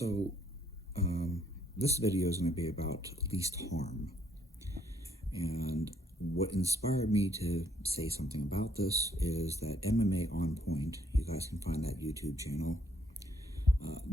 So, this video is going to be about least harm. And what inspired me to say something about this is that MMA On Point, you guys can find that YouTube channel,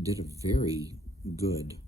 did a very good,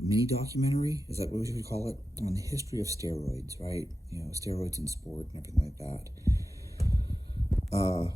mini documentary, is that what we would call it, on the history of steroids, right? Steroids in sport and everything like that.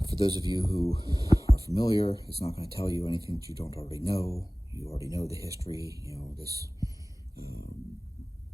For those of you who are familiar, it's not going to tell you anything that you don't already know. You already know the history.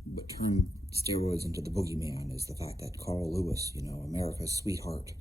What turned steroids into the boogeyman is the fact that Carl Lewis, America's sweetheart,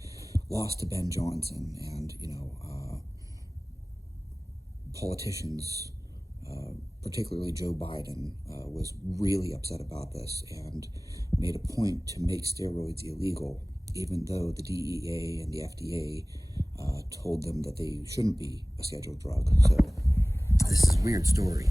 lost to Ben Johnson, and politicians, particularly Joe Biden, was really upset about this and made a point to make steroids illegal, even though the DEA and the FDA told them that they shouldn't be a scheduled drug. So this is a weird story,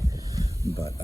but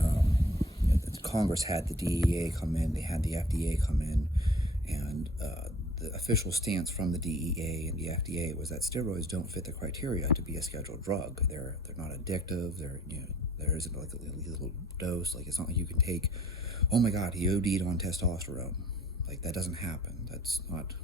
Congress had the DEA come in, they had the FDA come in, and the official stance from the DEA and the FDA was that steroids don't fit the criteria to be a scheduled drug. They're not addictive. There isn't like a lethal dose. Like, it's not like you can take, oh my God, he OD'd on testosterone. Like, that doesn't happen. That's not.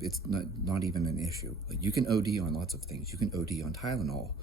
It's not even an issue. Like, you can OD on lots of things. You can OD on Tylenol.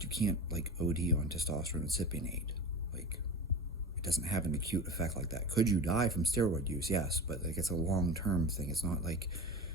You can't OD on testosterone and cypionate. It doesn't have an acute effect like that. Could you die from steroid use? Yes, but it's a long-term thing. It's not like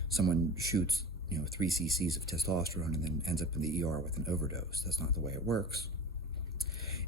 someone shoots 3 cc's of testosterone and then ends up in the ER with an overdose. That's not the way it works.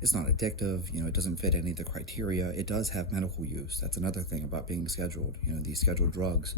It's not addictive. It doesn't fit any of the criteria. It does have medical use. That's another thing about being scheduled. These scheduled drugs,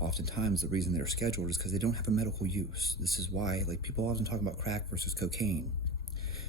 oftentimes the reason they're scheduled is because they don't have a medical use. This is why, people often talk about crack versus cocaine.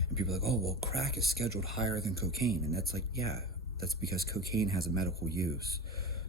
And people are like, oh, well, crack is scheduled higher than cocaine. And that's yeah, that's because cocaine has a medical use.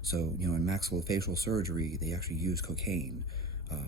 So, in maxillofacial surgery, they actually use cocaine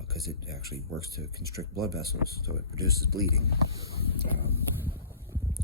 because it actually works to constrict blood vessels, so it produces bleeding.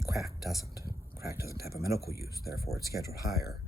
Crack doesn't. Crack doesn't have a medical use, therefore it's scheduled higher.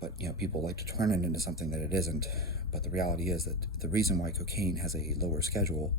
But people like to turn it into something that it isn't. But the reality is that the reason why cocaine has a lower schedule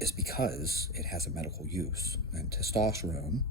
is because it has a medical use. And testosterone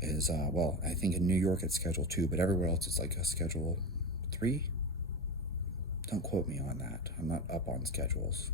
is, I think in New York it's Schedule 2, but everywhere else it's a Schedule 3? Don't quote me on that. I'm not up on schedules.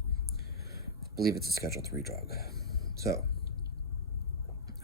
I believe it's a Schedule 3 drug. So,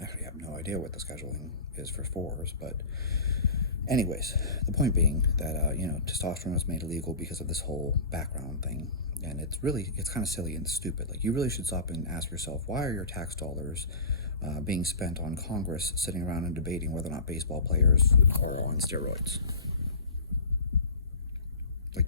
actually I have no idea what the scheduling is for 4s, but anyways, the point being that, testosterone was made illegal because of this whole background thing. And it's kind of silly and stupid. You really should stop and ask yourself, why are your tax dollars being spent on Congress sitting around and debating whether or not baseball players are on steroids?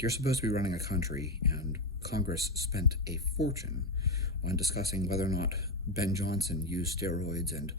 You're supposed to be running a country, and Congress spent a fortune on discussing whether or not Ben Johnson used steroids and,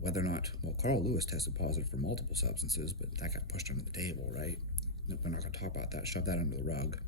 whether or not, Carl Lewis tested positive for multiple substances, but that got pushed under the table, right? We're not going to talk about that. Shove that under the rug.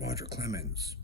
Roger Clemens,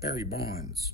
Barry Bonds,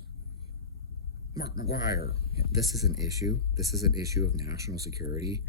Mark McGuire. This is an issue. This is an issue of national security.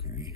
Okay.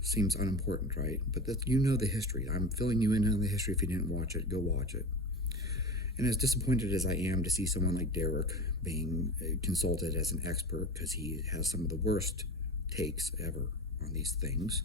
Seems unimportant, right? But the history. I'm filling you in on the history. If you didn't watch it, go watch it. And as disappointed as I am to see someone like Derek being consulted as an expert, because he has some of the worst takes ever on these things,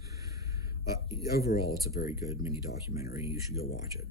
overall, it's a very good mini documentary. You should go watch it.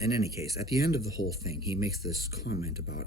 In any case, at the end of the whole thing, he makes this comment about,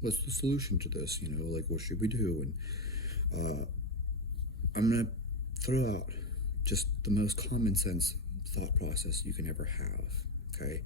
what's the solution to this? What should we do? And I'm going to throw out just the most common sense thought process you can ever have, okay?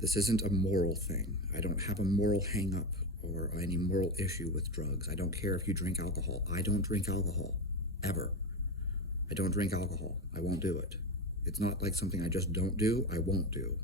This isn't a moral thing. I don't have a moral hang-up or any moral issue with drugs. I don't care if you drink alcohol. I don't drink alcohol, ever. I don't drink alcohol. I won't do it. It's not something I just don't do. I won't do.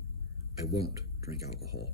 I won't drink alcohol.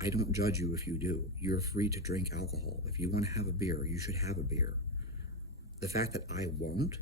I don't judge you if you do. You're free to drink alcohol. If you want to have a beer, you should have a beer. The fact that I won't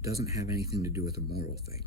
doesn't have anything to do with a moral thing.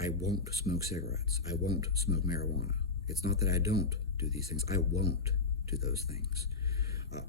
I won't smoke cigarettes. I won't smoke marijuana. It's not that I don't do these things. I won't do those things.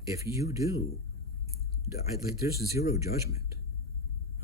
If you do, there's zero judgment.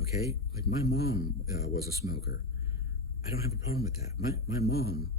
Okay? My mom was a smoker. I don't have a problem with that. My mom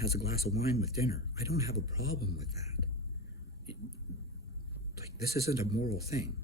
has a glass of wine with dinner. I don't have a problem with that. Like, this isn't a moral thing.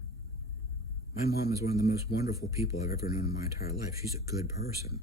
My mom is one of the most wonderful people I've ever known in my entire life. She's a good person.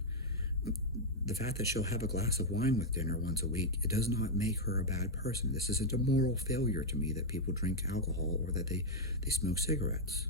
The fact that she'll have a glass of wine with dinner once a week, it does not make her a bad person. This isn't a moral failure to me that people drink alcohol or that they smoke cigarettes.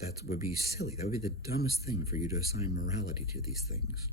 That would be silly. That would be the dumbest thing for you to assign morality to these things.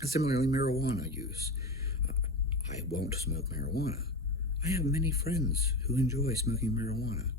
And similarly, marijuana use. I won't smoke marijuana. I have many friends who enjoy smoking marijuana.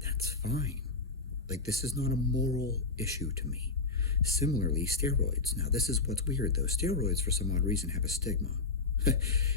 That's fine. Like, this is not a moral issue to me. Similarly, steroids. Now, this is what's weird, though. Steroids, for some odd reason, have a stigma.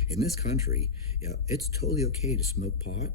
In this country, yeah, it's totally okay to smoke pot.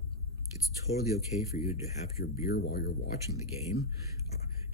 It's totally okay for you to have your beer while you're watching the game.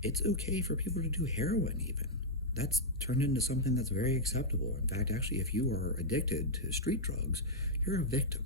It's okay for people to do heroin, even. That's turned into something that's very acceptable. In fact, actually, if you are addicted to street drugs, you're a victim.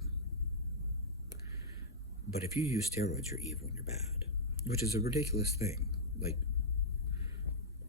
But if you use steroids, you're evil and you're bad, which is a ridiculous thing. Like,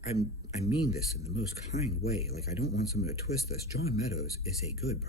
I mean this in the most kind way. Like, I don't want someone to twist this. John Meadows is a good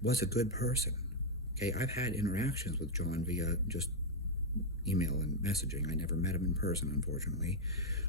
was a good person. Okay, I've had interactions with John via just email and messaging. I never met him in person, unfortunately.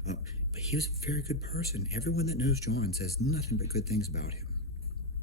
But he was a very good person. Everyone that knows John says nothing but good things about him.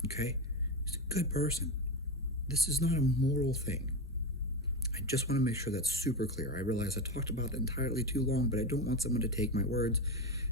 Okay? He's a good person. This is not a moral thing. I just want to make sure that's super clear. I realize I talked about that entirely too long, but I don't want someone to take my words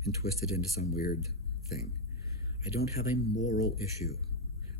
and twist it into some weird thing. I don't have a moral issue.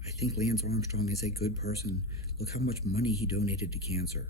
I think Lance Armstrong is a good person. Look how much money he donated to cancer.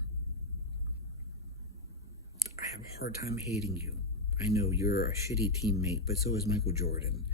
I have a hard time hating you. I know you're a shitty teammate, but so is Michael Jordan.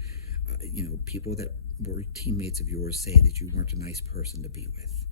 People that were teammates of yours say that you weren't a nice person to be with.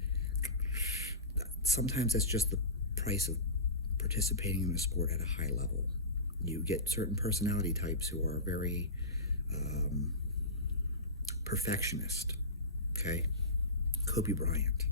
Sometimes that's just the price of participating in a sport at a high level. You get certain personality types who are very perfectionist. Okay? Kobe Bryant.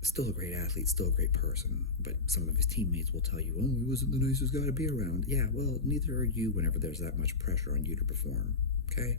Still a great athlete, still a great person, but some of his teammates will tell you, oh, he wasn't the nicest guy to be around. Yeah, well, neither are you whenever there's that much pressure on you to perform. Okay?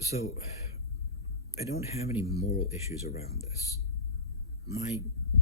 So, I don't have any moral issues around this. My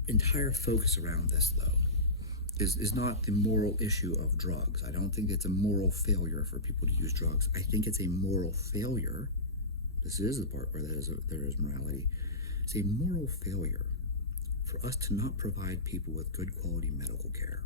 entire focus around this, though, is not the moral issue of drugs. I don't think it's a moral failure for people to use drugs. I think it's a moral failure. This is the part where there is morality. It's a moral failure for us to not provide people with good quality medical care.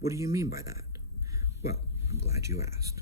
What do you mean by that? Well, I'm glad you asked.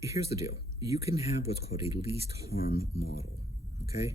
Here's the deal. You can have what's called a least harm model, okay?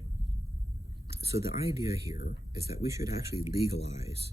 So the idea here is that we should actually legalize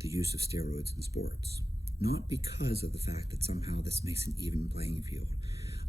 the use of steroids in sports, not because of the fact that somehow this makes an even playing field.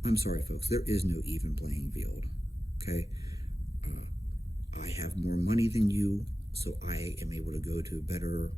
I'm sorry, folks, there is no even playing field, okay? I have more money than you, so I am able to go to better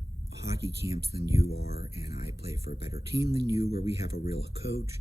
hockey camps than you are, and I play for a better team than you, where we have a real coach.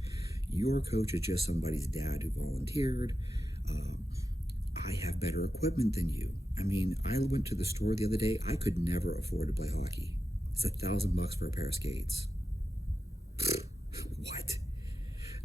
Your coach is just somebody's dad who volunteered. I have better equipment than you. I mean, I went to the store the other day. I could never afford to play hockey. It's $1,000 for a pair of skates. What?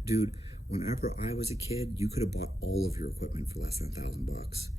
Dude, whenever I was a kid, you could have bought all of your equipment for less than $1,000.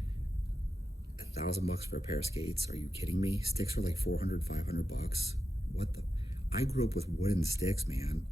$1,000 for a pair of skates? Are you kidding me? Sticks are like $400, $500. What the? I grew up with wooden sticks, man.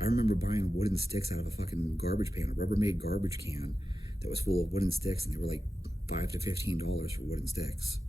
I remember buying wooden sticks out of a fucking garbage can, a Rubbermaid garbage can that was full of wooden sticks, and they were like $5 to $15 for wooden sticks.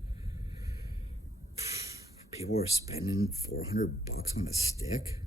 People are spending $400 on a stick?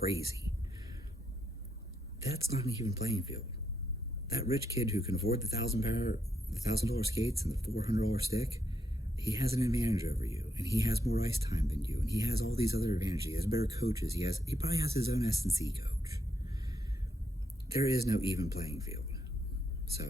Crazy. That's not an even playing field. That rich kid who can afford the $1,000 skates and the $400 stick, he has an advantage over you, and he has more ice time than you, and he has all these other advantages. He has better coaches. He probably has his own S&C coach. There is no even playing field. So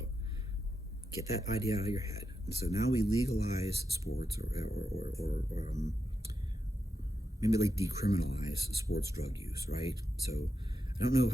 get that idea out of your head. And so now we legalize sports, or maybe like decriminalize sports drug use, right? So I don't know.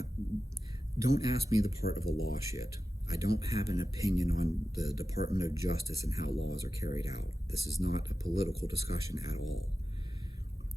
Don't ask me the part of the law shit. I don't have an opinion on the Department of Justice and how laws are carried out. This is not a political discussion at all.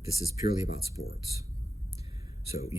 This is purely about sports. So,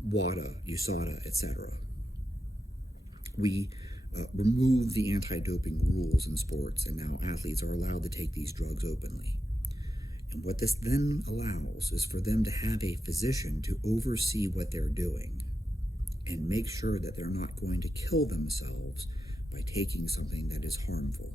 WADA, USADA, etc. We removed the anti-doping rules in sports, and now athletes are allowed to take these drugs openly. And what this then allows is for them to have a physician to oversee what they're doing and make sure that they're not going to kill themselves by taking something that is harmful.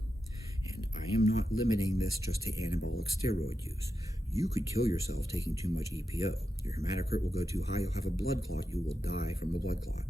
And I am not limiting this just to anabolic steroid use. You could kill yourself taking too much EPO. Your hematocrit will go too high, you'll have a blood clot, you will die from a blood clot.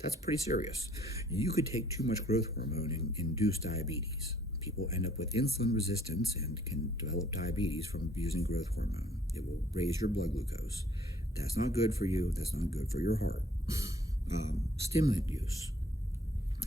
That's pretty serious. You could take too much growth hormone and induce diabetes. People end up with insulin resistance and can develop diabetes from abusing growth hormone. It will raise your blood glucose. That's not good for you. That's not good for your heart. Stimulant use.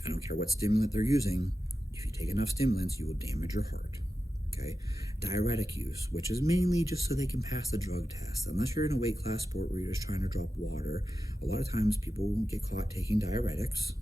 I don't care what stimulant they're using. If you take enough stimulants, you will damage your heart. Okay? Diuretic use, which is mainly just so they can pass the drug test. Unless you're in a weight class sport where you're just trying to drop water, a lot of times people get caught taking diuretics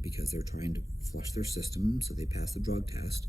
because they're trying to flush their system so they pass the drug test.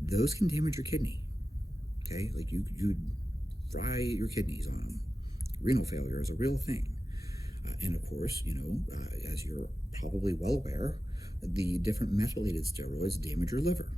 Those can damage your kidney. Okay? Like you fry your kidneys on them. Renal failure is a real thing. And of course, as you're probably well aware, the different methylated steroids damage your liver.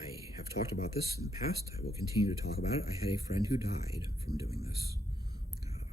I have talked about this in the past. I will continue to talk about it. I had a friend who died from doing this.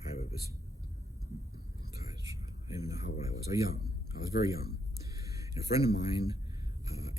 I don't even know how old I was. I was very young. And a friend of mine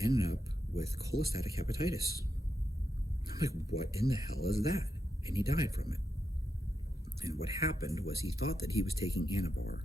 ended up with cholestatic hepatitis. I'm like, what in the hell is that? And he died from it. And what happened was he thought that he was taking Anavar.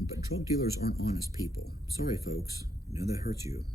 But drug dealers aren't honest people. Sorry, folks. I know that hurts you.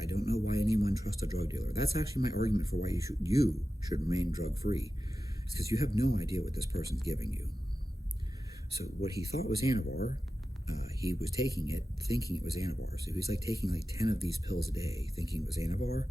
I don't know why anyone trusts a drug dealer. That's actually my argument for why you should remain drug-free. It's because you have no idea what this person's giving you. So what he thought was Anavar, he was taking it thinking it was Anavar. So he was taking 10 of these pills a day thinking it was Anavar.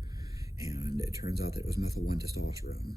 And it turns out that it was methyl-1-testosterone.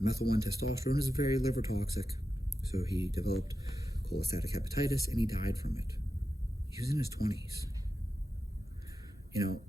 Methyl-1-testosterone is very liver toxic, so he developed cholestatic hepatitis and he died from it. He was in his 20s.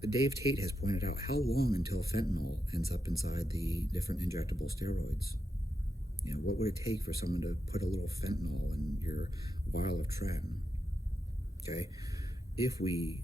Dave Tate has pointed out how long until fentanyl ends up inside the different injectable steroids. What would it take for someone to put a little fentanyl in your vial of Tren? Okay? If we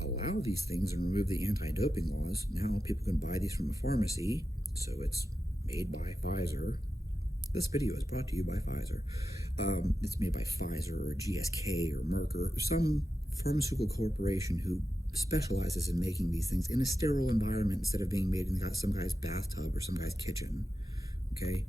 allow these things and remove the anti-doping laws, now people can buy these from a pharmacy, so it's made by Pfizer. This video is brought to you by Pfizer. It's made by Pfizer or GSK or Merck or some pharmaceutical corporation who specializes in making these things in a sterile environment instead of being made in some guy's bathtub or some guy's kitchen. Okay?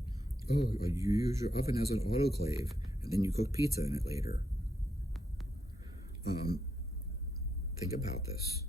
Oh, you use your oven as an autoclave and then you cook pizza in it later. Think about this.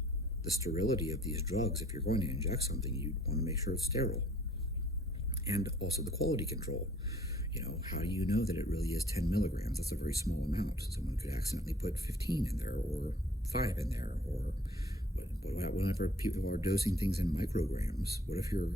The sterility of these drugs, if you're going to inject something, you want to make sure it's sterile. And also the quality control. How do you know that it really is 10 milligrams? That's a very small amount. Someone could accidentally put 15 in there or 5 in there. Or whenever people are dosing things in micrograms, what if your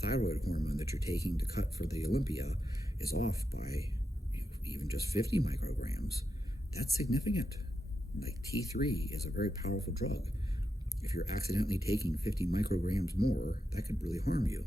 thyroid hormone that you're taking to cut for the Olympia is off by even just 50 micrograms? That's significant. T3 is a very powerful drug. If you're accidentally taking 50 micrograms more, that could really harm you.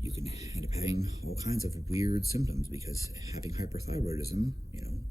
You can end up having all kinds of weird symptoms because having hyperthyroidism,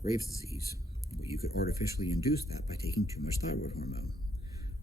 Graves' disease, you could artificially induce that by taking too much thyroid hormone.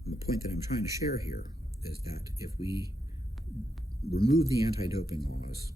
And the point that I'm trying to share here is that if we remove the anti-doping laws,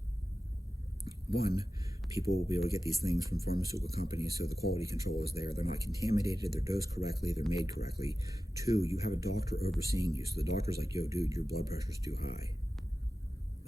one, people will be able to get these things from pharmaceutical companies so the quality control is there. They're not contaminated, they're dosed correctly, they're made correctly. Two, you have a doctor overseeing you. So the doctor's like, yo, dude, your blood pressure's too high.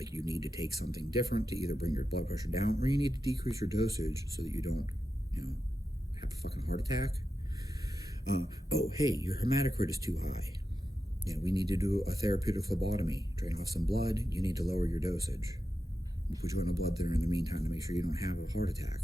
You need to take something different to either bring your blood pressure down or you need to decrease your dosage so that you don't, have a fucking heart attack. Oh, hey, your hematocrit is too high. We need to do a therapeutic phlebotomy, drain off some blood. You need to lower your dosage. We'll put you on a blood thinner in the meantime to make sure you don't have a heart attack.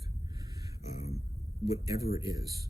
Whatever it is,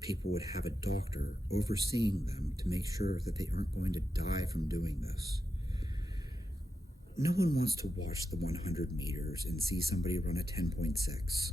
people would have a doctor overseeing them to make sure that they aren't going to die from doing this. No one wants to watch the 100 meters and see somebody run a 10.6.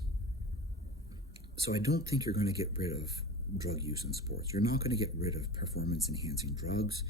So I don't think you're going to get rid of drug use in sports. You're not going to get rid of performance-enhancing drugs.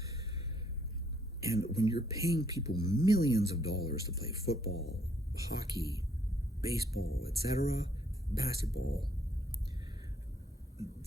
And when you're paying people millions of dollars to play football, hockey, baseball, etc., basketball,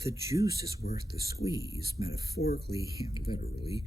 the juice is worth the squeeze, metaphorically and literally.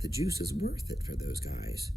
The juice is worth it for those guys.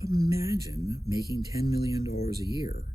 Imagine making $10 million a year,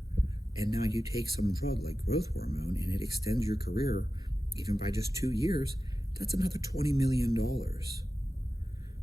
and now you take some drug like growth hormone and it extends your career even by just 2 years. That's another $20 million.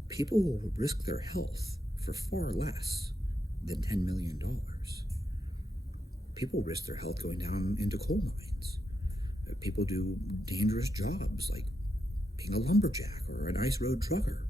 People will risk their health for far less than $10 million. People risk their health going down into coal mines. People do dangerous jobs like being a lumberjack or an ice road trucker.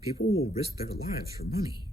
People will risk their lives for money.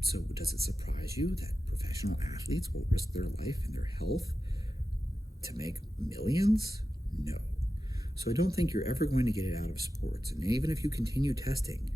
So does it surprise you that professional athletes will risk their life and their health to make millions? No. So I don't think you're ever going to get it out of sports. And even if you continue testing,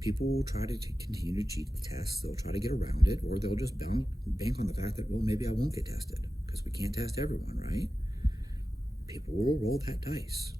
people will try to continue to cheat the tests. They'll try to get around it, or they'll just bank on the fact that, well, maybe I won't get tested because we can't test everyone, right? People will roll that dice.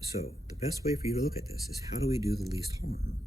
So the best way for you to look at this is, how do we do the least harm?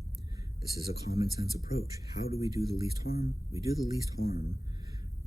This is a common sense approach. How do we do the least harm? We do the least harm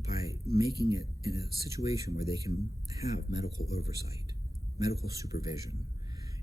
by making it in a situation where they can have medical oversight, medical supervision,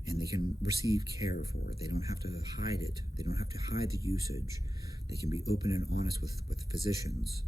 and they can receive care for it. They don't have to hide it. They don't have to hide the usage. They can be open and honest with physicians,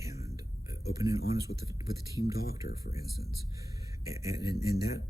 and open and honest with the team doctor, for instance. And that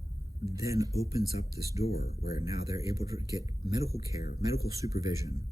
then opens up this door where now they're able to get medical care, medical supervision.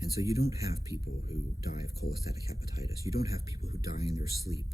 And so you don't have people who die of cholestatic hepatitis. You don't have people who die in their sleep.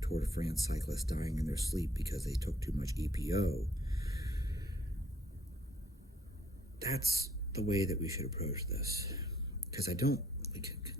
Tour de France cyclists dying in their sleep because they took too much EPO. That's the way that we should approach this. Because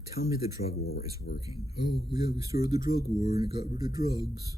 tell me the drug war is working. Oh, yeah, we started the drug war and it got rid of drugs.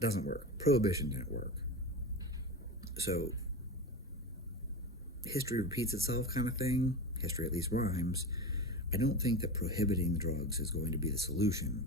Doesn't work. Prohibition didn't work. So, history repeats itself kind of thing. History at least rhymes. I don't think that prohibiting drugs is going to be the solution.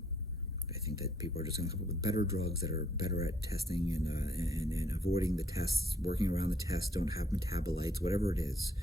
I think that people are just going to come up with better drugs that are better at testing and avoiding the tests, working around the tests, don't have metabolites, whatever it is,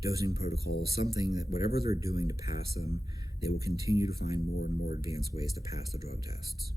dosing protocols, something that whatever they're doing to pass them, they will continue to find more and more advanced ways to pass the drug tests.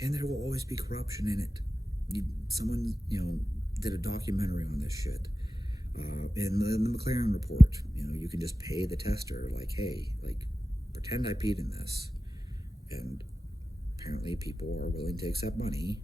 And there will always be corruption in it. Someone, did a documentary on this shit. In the McLaren report, you can just pay the tester, hey, pretend I peed in this. And apparently people are willing to accept money,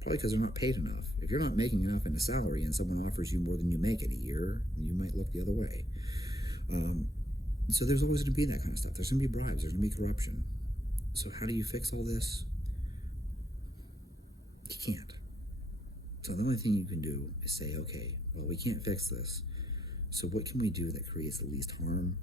probably because they're not paid enough. If you're not making enough in a salary and someone offers you more than you make in a year, you might look the other way. So there's always going to be that kind of stuff. There's going to be bribes. There's going to be corruption. So how do you fix all this? You can't. So the only thing you can do is say, okay, well, we can't fix this. So what can we do that creates the least harm?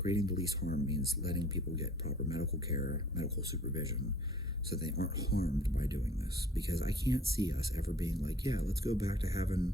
Creating the least harm means letting people get proper medical care, medical supervision, so they aren't harmed by doing this. Because I can't see us ever being like, yeah, let's go back to having,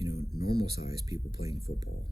normal-sized people playing football.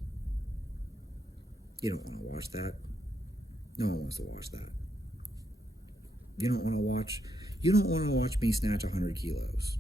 You don't want to watch that. No one wants to watch that. You don't want to watch me snatch 100 kilos.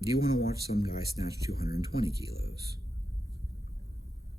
You want to watch some guy snatch 220 kilos.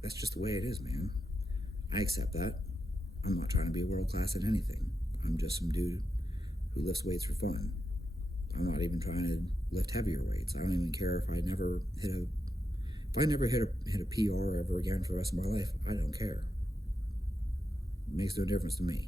That's just the way it is, man. I accept that. I'm not trying to be world class at anything. I'm just some dude who lifts weights for fun. I'm not even trying to lift heavier weights. I don't even care if I never hit a PR ever again for the rest of my life. I don't care. It makes no difference to me.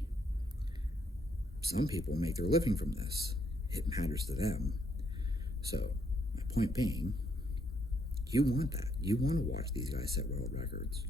Some people make their living from this. It matters to them. So, my point being, you want that. You want to watch these guys set world records.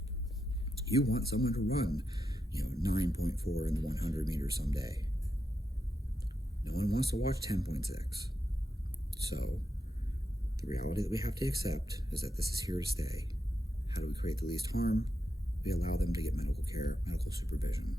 You want someone to run, 9.4 in the 100 meters someday. No one wants to watch 10.6. So, the reality that we have to accept is that this is here to stay. How do we create the least harm? We allow them to get medical care, medical supervision.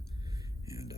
And,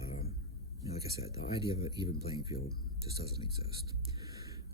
like I said, the idea of an even playing field just doesn't exist.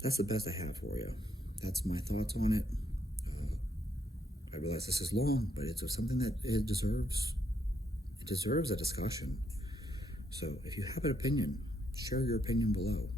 That's the best I have for you. That's my thoughts on it. I realize this is long, but it's something that it deserves a discussion. So if you have an opinion, share your opinion below.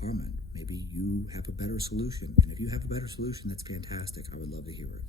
Comment. maybe you have a better solution. And if you have a better solution, that's fantastic. I would love to hear it.